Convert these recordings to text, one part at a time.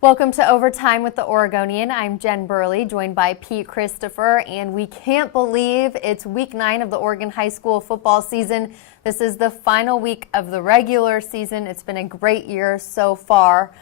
Welcome to Overtime with the Oregonian. I'm Jen Burley, joined by Pete Christopher, and we can't believe it's week 9 of the Oregon high school football season. This is the final week of the regular season. It's been a great year so far.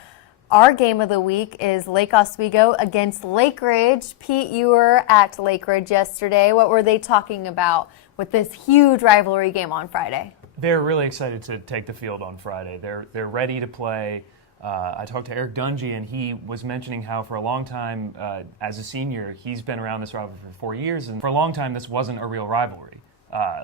Our game of the week is Lake Oswego against Lake Ridge. Pete, you were at Lake Ridge yesterday. What were they talking about with this huge rivalry game on Friday? They're really excited to take the field on Friday. They're ready to play. I talked to Eric Dungy, and he was mentioning how for a long time, as a senior, he's been around this rivalry for 4 years, and for a long time this wasn't a real rivalry.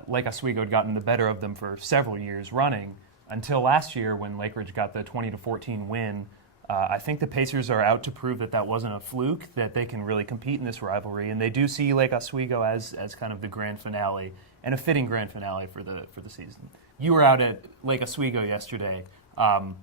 Lake Oswego had gotten the better of them for several years running, until last year when Lake Ridge got the 20-14 win. I think the Pacers are out to prove that that wasn't a fluke, that they can really compete in this rivalry, and they do see Lake Oswego as kind of the grand finale, and a fitting grand finale for the season. You were out at Lake Oswego yesterday.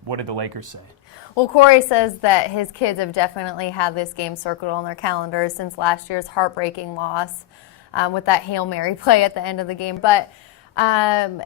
What did the Lakers say? Well, Corey says that his kids have definitely had this game circled on their calendars since last year's heartbreaking loss with that Hail Mary play at the end of the game. But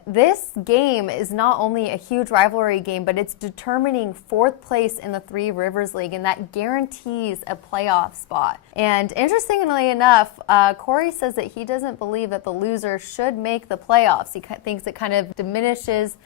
this game is not only a huge rivalry game, but it's determining 4th place in the Three Rivers League, and that guarantees a playoff spot. And interestingly enough, Corey says that he doesn't believe that the loser should make the playoffs. He thinks it kind of diminishes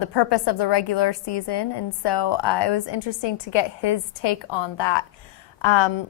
the purpose of the regular season, and so it was interesting to get his take on that.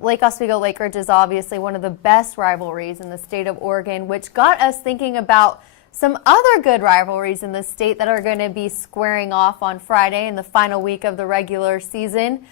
Lake Oswego Lake Ridge is obviously one of the best rivalries in the state of Oregon, which got us thinking about some other good rivalries in the state that are going to be squaring off on Friday in the final week of the regular season.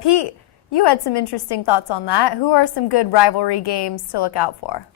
Pete, you had some interesting thoughts on that. Who are some good rivalry games to look out for?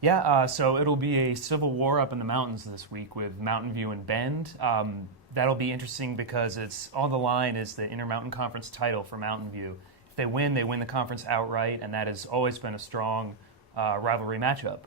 Yeah, so it'll be a civil war up in the mountains this week with Mountain View and Bend. That'll be interesting because it's on the line is the Intermountain Conference title for Mountain View. If they win the conference outright, and that has always been a strong rivalry matchup.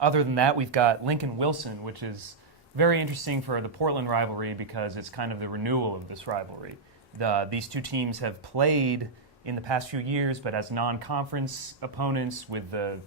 Other than that, we've got Lincoln-Wilson, which is very interesting for the Portland rivalry because it's kind of the renewal of this rivalry. These two teams have played in the past few years, but as non-conference opponents with the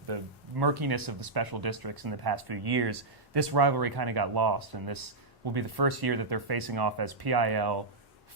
murkiness of the special districts in the past few years, this rivalry kind of got lost, and this will be the first year that they're facing off as PIL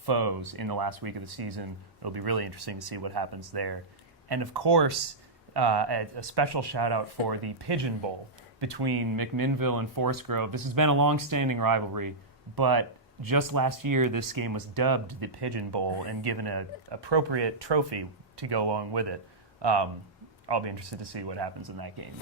foes in the last week of the season. It'll be really interesting to see what happens there. And of course, a special shout out for the Pigeon Bowl between McMinnville and Forest Grove. This has been a long-standing rivalry, but just last year, this game was dubbed the Pigeon Bowl and given an appropriate trophy to go along with it. I'll be interested to see what happens in that game.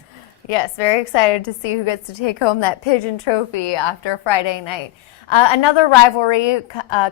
Yes, very excited to see who gets to take home that Pigeon Trophy after Friday night. Another rivalry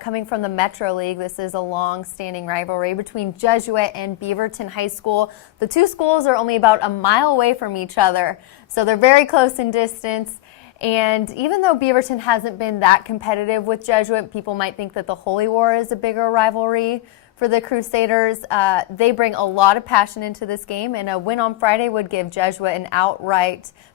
coming from the Metro League. This is a long-standing rivalry between Jesuit and Beaverton High School. The two schools are only about a mile away from each other, so they're very close in distance. And even though Beaverton hasn't been that competitive with Jesuit, people might think that the Holy War is a bigger rivalry for the Crusaders. They bring a lot of passion into this game, and a win on Friday would give Jesuit an outright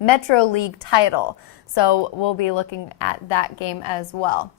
Metro League title. So we'll be looking at that game as well.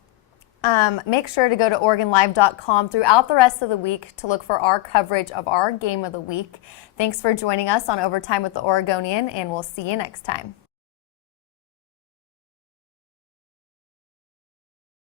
Make sure to go to OregonLive.com throughout the rest of the week to look for our coverage of our game of the week. Thanks for joining us on Overtime with the Oregonian, and we'll see you next time.